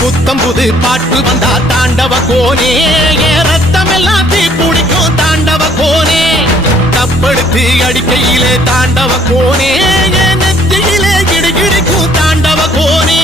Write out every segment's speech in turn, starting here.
புத்தம் புது பாட்டு வந்தா தாண்டவ கோனே ரத்தம் எல்லாம் தீ பிடிக்கும் தாண்டவ கோனே தப்படுத்து அடிக்கையிலே தாண்டவ கோனே நெத்தியிலே கிடுகிடுக்கும் தாண்டவ கோனே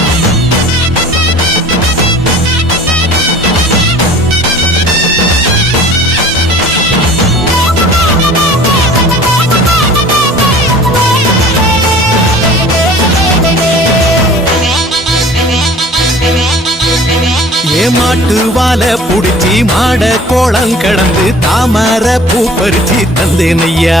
மாட்டு வாழ புடிச்சி மாட கோளம் கடந்து தாமர பூ பறிச்சு தந்தேனையா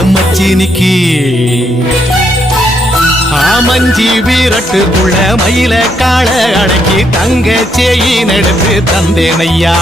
எம்மச்சினிக்கு ஆமஞ்சி வீரட்டுக்குள்ள மயில காள அடக்கி தங்க சேயின் எடுத்து தந்தேனையா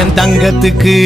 என் தங்கத்துக்கு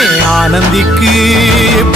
ஏன் ஆனந்திக்கு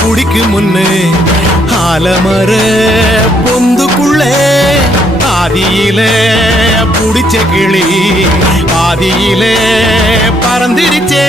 புடிக்கு முன்னு ஆலமர பொந்துக்குள்ள ஆதியில புடிச்ச கிளி ஆதியில பறந்துருச்சே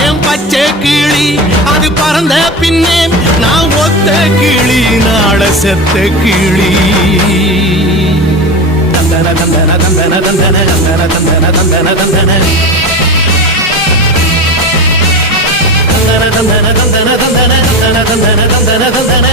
ஏன் பச்சை கிளி அது பறந்த பின்னே நான் ஒத்த கிளி நாள செத்த கிளி தந்தன தந்தன தந்தன தந்தன தந்தன தந்தன தந்தன தந்தன தந்தன தந்தன தந்தன தந்தன தந்தன தந்தன தந்தன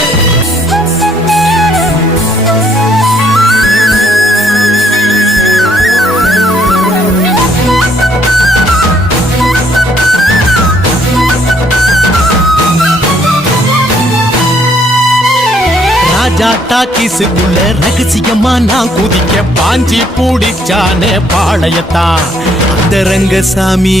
ராஜாட்டா கிசுக்குள்ள ரகசியமா நான் குதிக்க பாஞ்சி பூடிச்சானே பாளையத்தான் அந்த ரங்கசாமி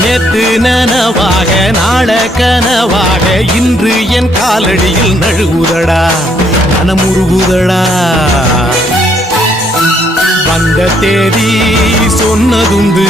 நேத்து நனவாக நாள கனவாக இன்று என் காலடியில் நழுவுதடா மனமுருகுதடா வந்த தேதி சொன்னதுண்டு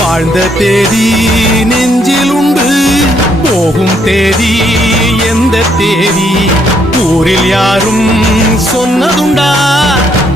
வாழ்ந்த தேதி நெஞ்சில் உண்டு போகும் தேதி எந்த தேதி ஊரில் யாரும் சொன்னதுண்டா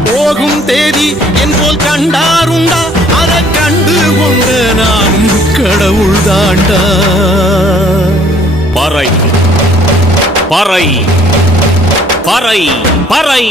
போகும் தேதி என் போல் கண்டாருண்டா அதை கண்டு கொண்டு நான் கடவுள் தாண்டா பறை பறை பறை பறை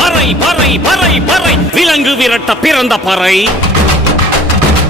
பறை பறை பறை பறை விலங்கு விரட்ட பிறந்த பறை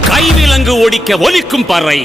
கைவிலங்கு ஒடிக்க ஒலிக்கும் பறை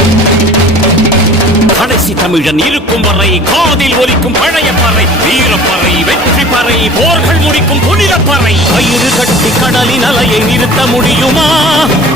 கடைசி தமிழன் இருக்கும் வரை காதில் ஒலிக்கும் பழைய பறை வீரப்பறை வெற்றி பறை போர்கள் முடிக்கும் புனித பறை கயிறு கட்டி கடலின் அலையை நிறுத்த முடியுமா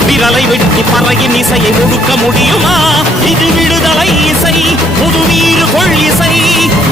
விரலை வெட்டி பறையின் இசையை ஒடுக்க முடியுமா இது விடுதலை இசை புது நீரு கொள் இசை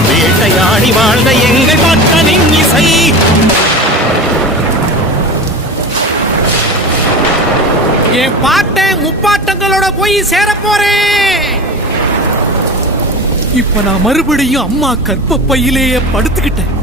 வேட்டையாடி வாழ்ந்த எங்கள் மக்களின் இசை என் பாட்டை முப்பாட்டங்களோட போய் சேர போறேன். இப்ப நான் மறுபடியும் அம்மா கற்பப்பையிலேயே படுத்துக்கிட்டேன்.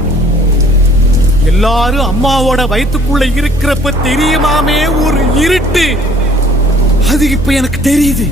எல்லாரும் அம்மாவோட வயிற்றுக்குள்ள இருக்கிறப்ப தெரியுமாமே ஒரு இருட்டு, அது இப்ப எனக்கு தெரியுது.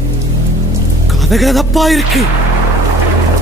கதகதப்பா இருக்கு.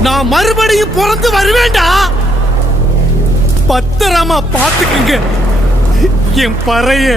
நான் மறுபடியும் பிறந்து வருவேண்டா. பத்திரமா பாத்துக்குங்க என் பறைய.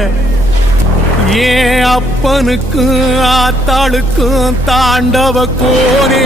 ஏன் அப்பனுக்கும் ஆத்தாளுக்கும் தாண்டவ கோனே,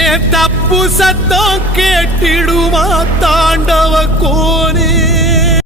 ஏன் தப்பு சத்தம் கேட்டிடுமா தாண்ட